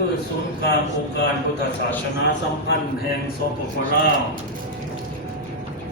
คือศูนย์กลางองค์การพุทธศาสนาสัมพันธ์แห่งสปป.ลาว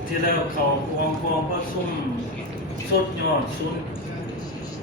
ที่แล้วเขาควงประชุมสุดยอดศูนย์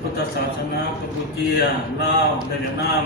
พุทธศาสนากัมพูชาลาวและเวียดนาม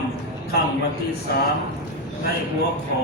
ครั้งวันที่3ในหัวข้อ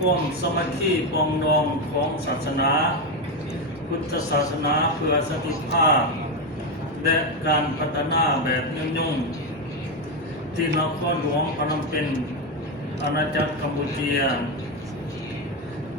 ความสามัคคีปรองดองของศาสนาพุทธศาสนาเพื่อสันติภาพและการพัฒนาแบบยุ่งที่นครหลวงพนมเปญอาณาจักรกัมพูชา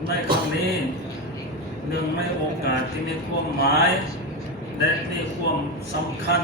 ในครั้งนี้หนึ่งในโอกาสที่มีความหมายและมีความสำคัญ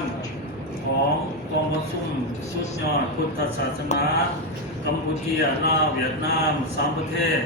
ของกองประชุมสุดยอดพุทธศาสนากัมพูชาลาวเวียดนาม3ประเทศ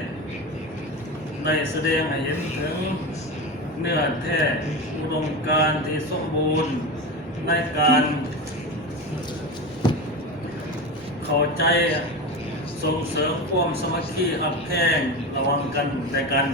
ได้แสดงให้เห็นถึงเนื้อแท้อุดมการณ์ที่สมบูรณ์ในการเข้าใจส่งเสริมความสามัคคีหักแพงระวังกันและกัน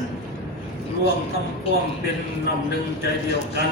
ร่วมทั้งความเป็นน้ำหนึ่งใจเดียวกัน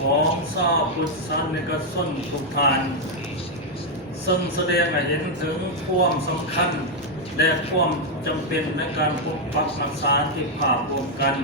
ของชาวพุทธศาสนิกชนทุกท่านซึ่งแสดงให้เห็นถึงความสำคัญและความจำเป็นในการปกปักรักษาที่ภาพรวมกัน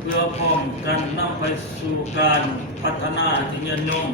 เพื่อพร้อมกันนำไปสู่การพัฒนาที่ยืนยง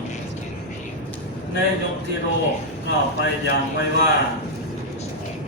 ในยุคที่โลกก้าวไปอย่างไวว่า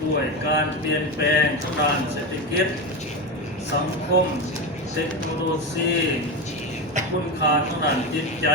ด้วยการเปลี่ยนแปลงทางด้านเศรษฐกิจสังคมเทคโนโลยีคุณค่าทางด้านจิตใจ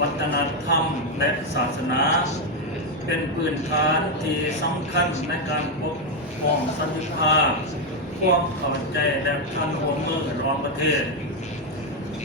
วัฒนธรรมและศาสนาเป็นพื้นฐานที่สำคัญในการปกป้องสันติภาพความเข้าใจและการร่วมมือระหว่างประเทศ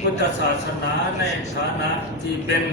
พุทธศาสนาในฐานะที่เป็น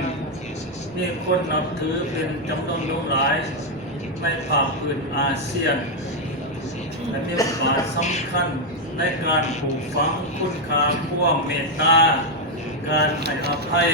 มีคนนับถือเป็นจำนวนหลายในภาคพื้นอาเซียนและมีบทบาทสำคัญในการปลูกฝังคุณค่าความเมตตาการให้อภัย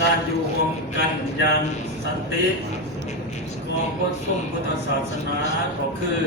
การอยู่ร่วมกันอย่างสันติกองประชุมพุทธศาสนาก็คือ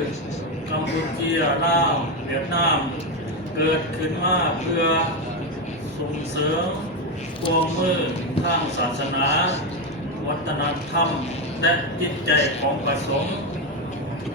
กัมพูชาลาวเวียดนามเกิดขึ้นมาเพื่อส่งเสริมความมือทางศาสนาวัฒนธรรมและจิตใจของประสงค์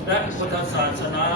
และพุทธศาสนา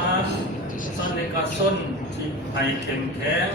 สันนิกชนที่ให้เข้มแข็ง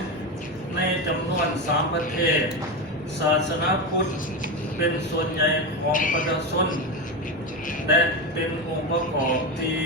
ในจำนวน3ประเทศศาสนาพุทธเป็นส่วนใหญ่ของประชาชนและเป็นองค์ประกอบที่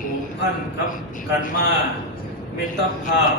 ผูกพันกับกันมามิตรภาพ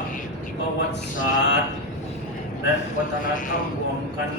ประวัติศาสตร์และวัฒนธรรมรวมกัน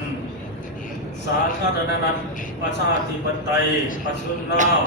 สาธารณรัฐประชาธิปไตยประชาชนลาว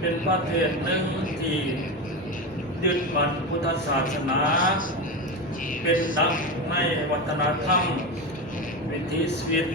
เป็นประเทศหนึ่งที่ยึดมั่นพุทธศาสนาเป็นหลักในวัฒนธรรมวิถีชีวิต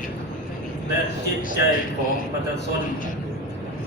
และจิตใจของประชาชน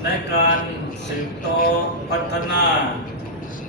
ในการสืบต่อพัฒนา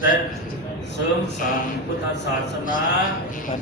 และเสริมสร้างพุทธศาสนา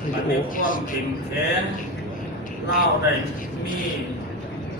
ให้มีความเข้มแข็งลาวได้มี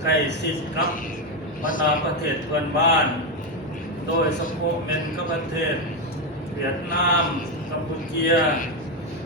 ใกล้ชิดกับบรรดาประเทศเพื่อนบ้านโดยสมมุติเป็นกับประเทศเวียดนามกัมพูชา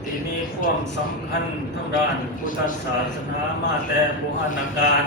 ที่มีความสำคัญทางด้านพุทธศาสนามาแต่โบราณกาล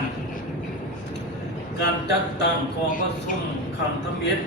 การจัดตั้งกองประชุมครั้งทมิตร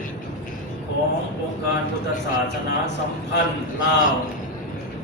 ขององค์การพุทธศาสนาสัมพันธ์ลาว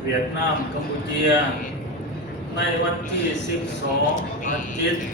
เวียดนามกัมพูชาในวันที่12อาทิตย์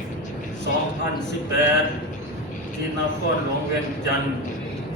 2018ที่นครหลวงเวียงจันทร์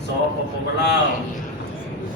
สปป.ลาว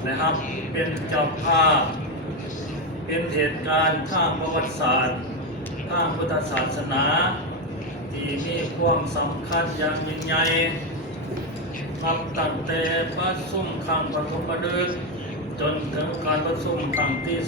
นะครับเป็นเจ้าภาพเป็นเหตุการณ์ทางประวัติศาสตร์ทางพุทธศาสนาที่มีความสำคัญอย่างยิ่งใหญ่นับตั้งแต่ประชุมครั้งปฐมฤกษ์จนถึงการประชุมครั้งที่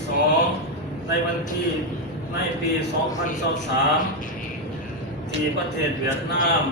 2ในวันที่ในปี2023ที่ประเทศเวียดนาม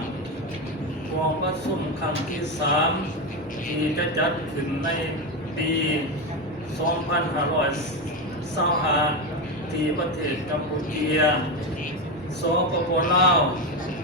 กองประชุมครั้งที่3ที่จะจัดขึ้นในปี2525ที่ประเทศกัมพูชาสปป.ลาว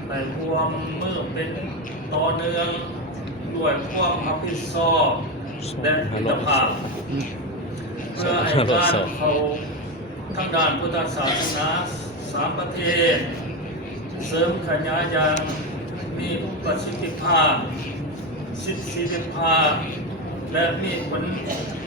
ได้ร่วมมือเป็นต่อเนื่องด้วยความรับผิดชอบและมิตรภาพเพื่อให้การเข้าทางด้านพุทธศาสนา3ประเทศเสริมขยายอย่างมีประสิทธิภาพ สิทธิภาพและมีผล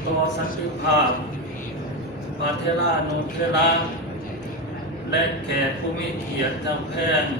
ต่อสันติภาพประเทศโนเทลาและแขกผู้มีเกียรติทางแพทย์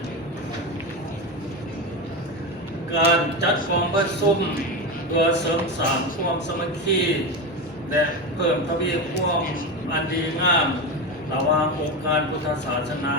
การจัดกองประชุมตัวเสริมสร้างความสามัคคีและเพิ่มทวีความอันดีงามระหว่างองค์การพุทธศาสนา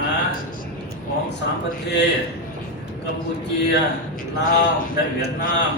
ของสามประเทศกัมพูชาลาวและเวียดนาม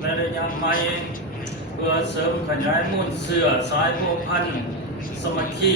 และระยะใหม่เพื่อเสริมขยายมูลเสื่อสายพัวพันธ์สามัคคี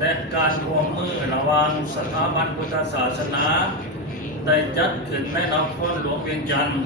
และการร่วมมือระหว่างสถาบันพุทธศาสนาได้จัดขึ้นในนครหลวงเวียงจันทร์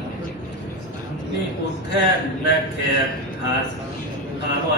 มีผู้แทนและแขก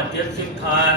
570 ท่าน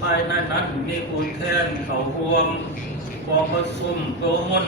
ภายในนั้นมีผู้แทนเข้าร่วมกองประชุมโตมน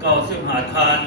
95 ท่าน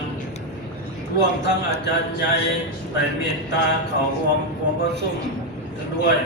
รวมทั้งอาจารย์ใหญ่ไปเมตตาเข้าร่วมกองประชุมด้วย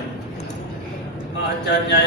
อาจารย์ใหญ่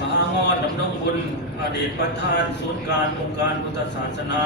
มหางอนดำรงบุญอดีตประธานศูนย์การองค์การพุทธศาสนา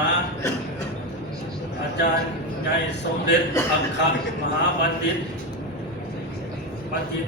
อาจารย์ใหญ่สมเด็จอัครมหาบัณฑิต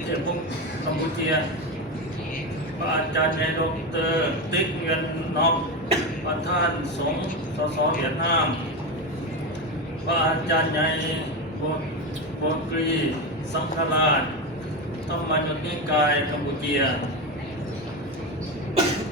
เทพกัมพูชาอาจารย์ใหญ่ดรติ๊กเงินนอกประธานสงฆ์สสเวียดนามอาจารย์ใหญ่โบกรีสังฆราชธรรมยุทธนิกายกัมพูชา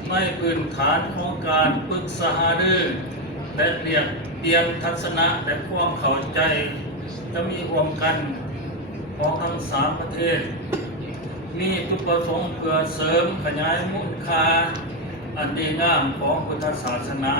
ในพื้นฐานของการปรึกษาหารือและเรียกเปลี่ยนทัศนะและความเข้าใจจะมีรวมกันของทั้ง3 ประเทศมีจุดประสงค์เพื่อเสริมขยายมูลค่าอันดีงามของพุทธศาสนา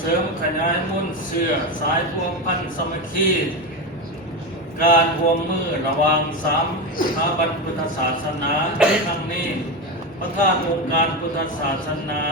เสริมขยายมูลเสื่อสายพัวพันธ์สามัคคีการร่วมมือระหว่าง3 สถาบันพุทธศาสนาครั้งนี้ประธานองค์การพุทธศาสนา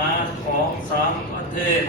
ของ3 ประเทศ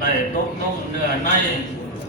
ได้ตกลงเนื้อใน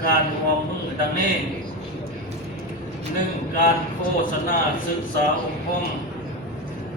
การร่วมมือดังนี้ 1. การโฆษณาศึกษาองค์กร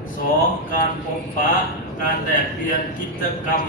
2. การพบปะการแลกเปลี่ยนกิจกรรม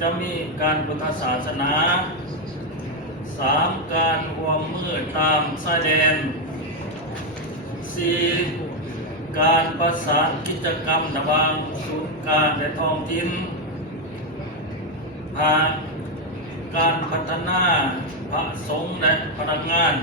จะมีการพุทธศาสนา 3. การร่วมมือตามชายแดน 4. การประสานกิจกรรมระหว่างศูนย์การและท้องถิ่น 5. การพัฒนาพระสงฆ์และพนักงาน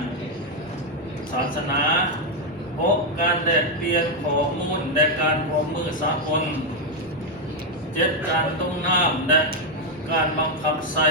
ศาสนา 6. การแลกเปลี่ยนข้อมูลและการร่วมมือสากล 7. การต้องน้ำและการบังคับใช้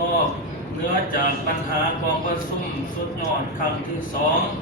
นอกเหนือจากปัญหากองประชุมสุดยอดครั้งที่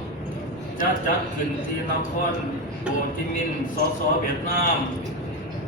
2จะจัดขึ้นที่นครโฮจิมินห์สสเวียดนาม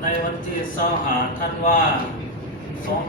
ในวันที่25 ธันวาคม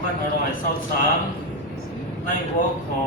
2523ในหัวข้อ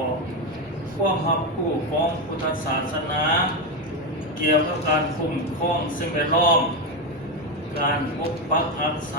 ความรับผู้ของพุทธศาสนาเกี่ยวกับการคุ้มครองสิ่งแวดล้อมการปกปักรักษ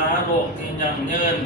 าโลกที่ยั่งยืน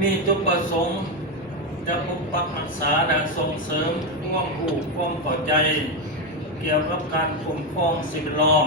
มีจุดประสงค์จะปกปักรักษาและส่งเสริมความรู้ความเข้าใจเกี่ยวกับการคุ้มครองสิ่งแวดล้อม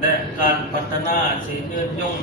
และการพัฒนาสิ่งยืนยง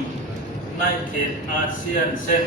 ในเขตอาเซียนเช่น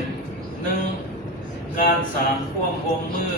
1. การสร้างความร่วมมือ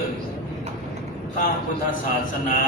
ทางพุทธศาสนา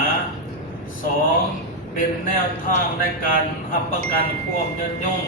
2. เป็นแนวทางในการรับประกันความยืนยง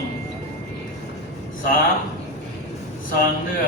3. สร้างเนื้อ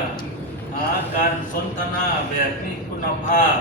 หาการสนทนาแบบมีคุณภาพ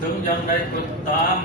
ถึงอย่างไรก็ตาม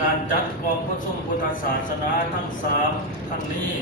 การจัดกองประชุมพุทธศาสนาทั้ง3 ทั้งนี้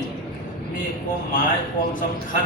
มีความหมายความสำคัญ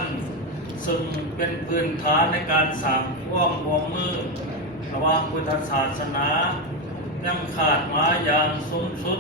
ซึ่งเป็นพื้นฐานในการสร้างความร่วมมือระหว่างพุทธศาสนายังขาดมาอย่างสูงสุด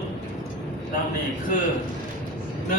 ดังนี้คือ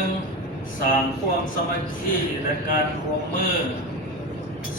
1. สร้างความสามัคคีและการร่วมมือ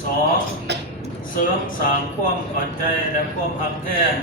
2. เสริมสร้างความเข้าใจและความหักแท้ง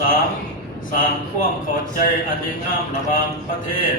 3. สร้างความเข้าใจอันดีงามระหว่างประเทศ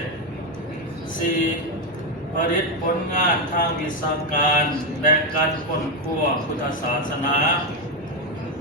4. ผลิตผลงานทางวิชาการและการค้นคว้าพุทธศาสนา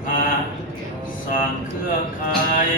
5. สร้างเครือข่าย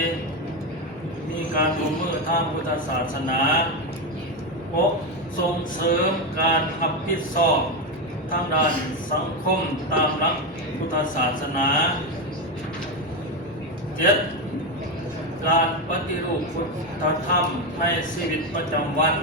มีการร่วมมือทางพุทธศาสนา 6. ส่งเสริมการรับผิดชอบทางด้านสังคมตามหลักพุทธศาสนา 7. การปฏิรูปพุทธธรรมในชีวิตประจำวัน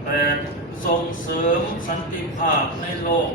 8. ส่งเสริมสันติภาพในโลก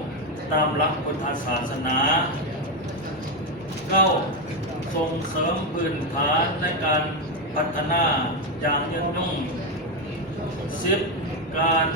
ตามหลักพุทธศาสนา 9. ส่งเสริมพื้นฐานในการพัฒนาอย่างยั่งยืน 10. การ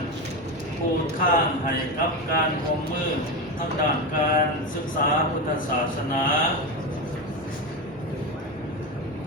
ปูทางให้กับการร่วมมือทางด้านการศึกษาพุทธศาสนา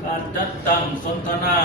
การจัดตั้งสนทนา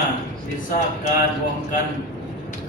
วิชาการรวมกัน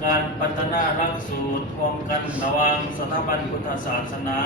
การพัฒนาหลักสูตรรวมกันระหว่างสถาบันพุทธศาสนา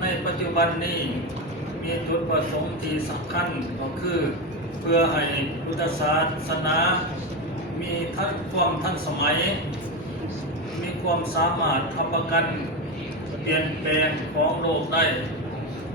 ในปัจจุบันนี้มีจุดประสงค์ที่สำคัญก็คือเพื่อให้พุทธศาสนามีความทันสมัย มีความสามารถทำประกันเปลี่ยนแปลงของโลกได้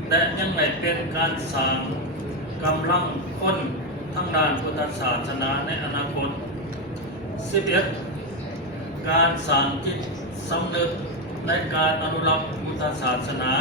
และยังไม่เป็นการสร้างกำลังคนทางด้านพุทธศาสนาในอนาคต 11. การสร้างจิตสำนึกในการอนุรักษ์พุทธศาสนา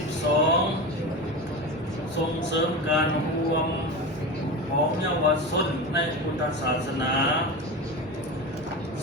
12. ส่งเสริมการรวมของเยาวชนในพุทธศาสนา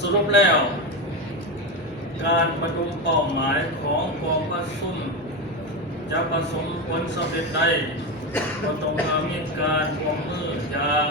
สรุปแล้ว การประชุมเป้าหมายของกองประชุมจะประสบผลสำเร็จได้ก็ต้องมีการร่วมมืออย่าง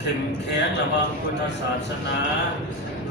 เข้มแข็งระหว่างพุทธศาสนา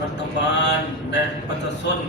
รัฐบาลและประชาชน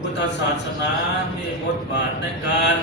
พุทธศาสนามีบทบาทในการ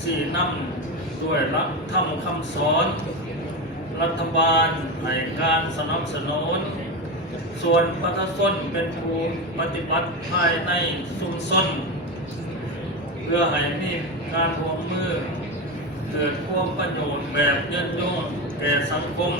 ชี้นำด้วยหลักธรรมคำสอนรัฐบาลให้การสนับสนุนส่วนประชาชนเป็นผู้ปฏิบัติภายในชุมชนเพื่อให้มีการร่วมมือเกิดความประโยชน์แบบยืนยงแก่สังคม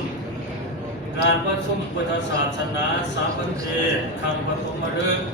การประชุมพุทธศาสนาสามประเทศครั้งปฐมฤกษ์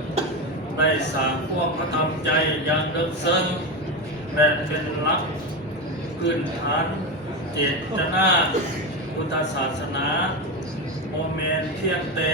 ได้สร้างความประทับใจอย่างลึกซึ้งและเป็นหลักพื้นฐานเจตนาพุทธศาสนาโมเมนเพียงแต่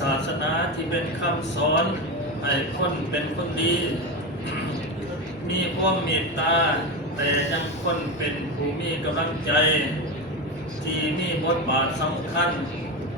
ศาสนาที่เป็นคำสอนให้คนเป็นคนดี มีความเมตตาแต่ยังคนเป็นผู้มีกำลังใจที่มีบทบาทสำคัญ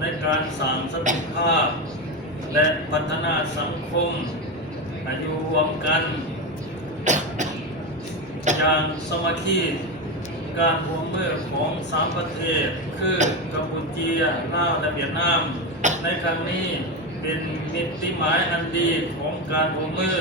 ในการสร้างสันติภาพและพัฒนาสังคมให้อยู่รวมกันอย่างสามัคคีการร่วมมือของสามประเทศคือกัมพูชาลาวและเวียดนามในครั้งนี้เป็นมิติหมายอันดีของการร่วมมือ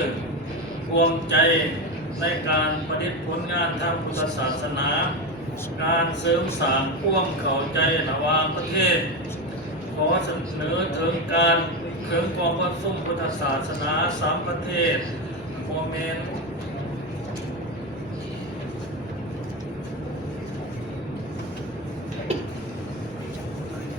รวมใจในการประดิษฐ์ผลงานทางพุทธศาสนาการเสริมสร้างความเข้าใจระหว่างประเทศขอเสนอถึงการเสริมความประชุมพุทธศาสนาสามประเทศโมเมน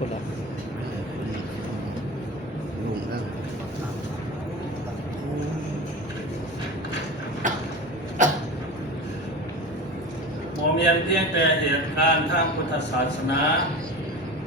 คนละงงนะ บ่แม่นเพียงแต่เหตุการณ์ทางพุทธศาสนา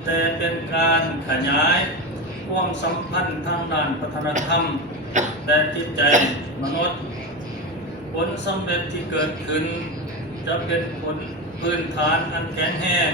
แต่เป็นการขยายความสัมพันธ์ทางด้านวัฒนธรรมและจิตใจมนุษย์ผลสำเร็จที่เกิดขึ้นจะเป็นผลพื้นฐานอันแข็งแรง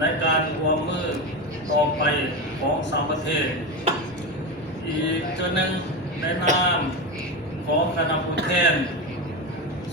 ในการร่วมมือต่อไปของสามประเทศอีกจุดหนึ่งในนามของคณะผู้แทน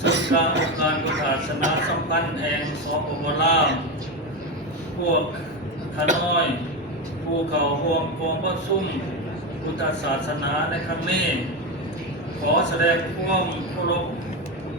ซึ่งการองค์การพุทธศาสนาสัมพันธ์แห่งสปป.ลาวพวกขน้อยผู้เข้าร่วมกองประชุมพุทธศาสนาในครั้งนี้ขอแสดงความเคารพ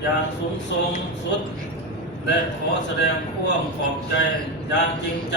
อย่างสูงส่งสุดและขอแสดงความขอบใจอย่างจริงใจ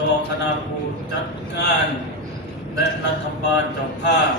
ต่อคณะผู้จัดการและรัฐบาลเจ้าภาพ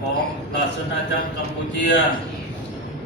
ของราชอาณาจักรกัมพูชา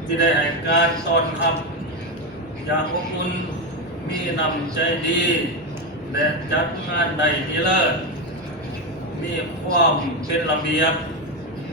ที่ได้ให้การต้อนรับอย่างอบอุ่นมีน้ำใจดีและจัดงานใดดีเลิศมีความเป็นระเบียบ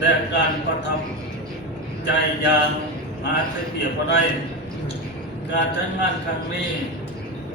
และการประทับใจอย่างอ หาใช้เปรียบบ่ได้การจัดงานครั้งนี้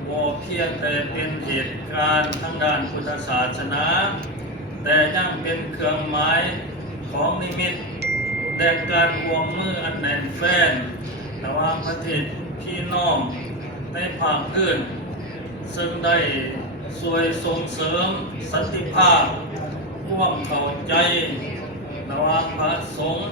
บ่เพียงแต่เป็นเหตุการณ์ทางด้านพุทธศาสนาแต่ยังเป็นเครื่องหมายของนิมิตและการร่วมมืออันแน่นแฟ้นระหว่างประเทศพี่น้องในภาคพื้นซึ่งได้ช่วยส่งเสริมสันติภาพร่วมเข้าใจระหว่างพระสงฆ์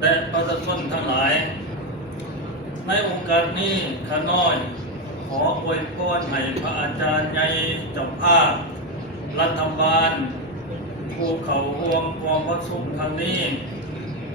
และประชาชนทั้งหลายในโอกาสนี้ข้าน้อยขออวยพรให้พระอาจารย์ใหญ่เจ้าภาพรัฐบาลผู้เข้าร่วมกองประชุมครั้งนี้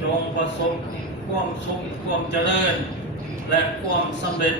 จงประสบความสุขความเจริญและความสำเร็จ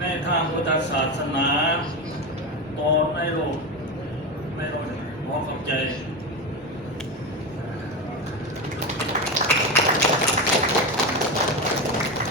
ในทางพุทธศาสนาต่อในโลกขอขอบใจ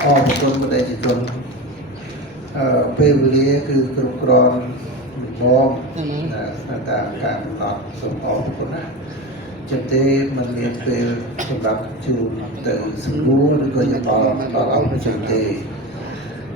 អរគុណបដិជនពេលវេលាគឺគ្រប់គ្រាន់បងតាមការកំណត់សូមអរគុណណាចឹងទេมันមានពេលសម្រាប់ជួនទៅសំណួរឬក៏យោបល់ដល់អស់ចឹងទេ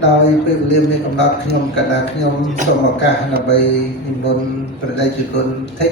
ដោយពេលវេលាមានកំណត់ខ្ញុំកណ្ដាលខ្ញុំសូមឱកាសដើម្បីនិមន្តព្រះដេចគុណថេក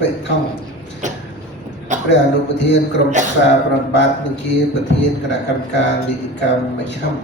វេថងព្រះអនុប្រធានក្រុមប្រឹក្សាប្រតិបត្តិនិងជាប្រធានគណៈកម្មការនីតិកម្មមជ្ឈិម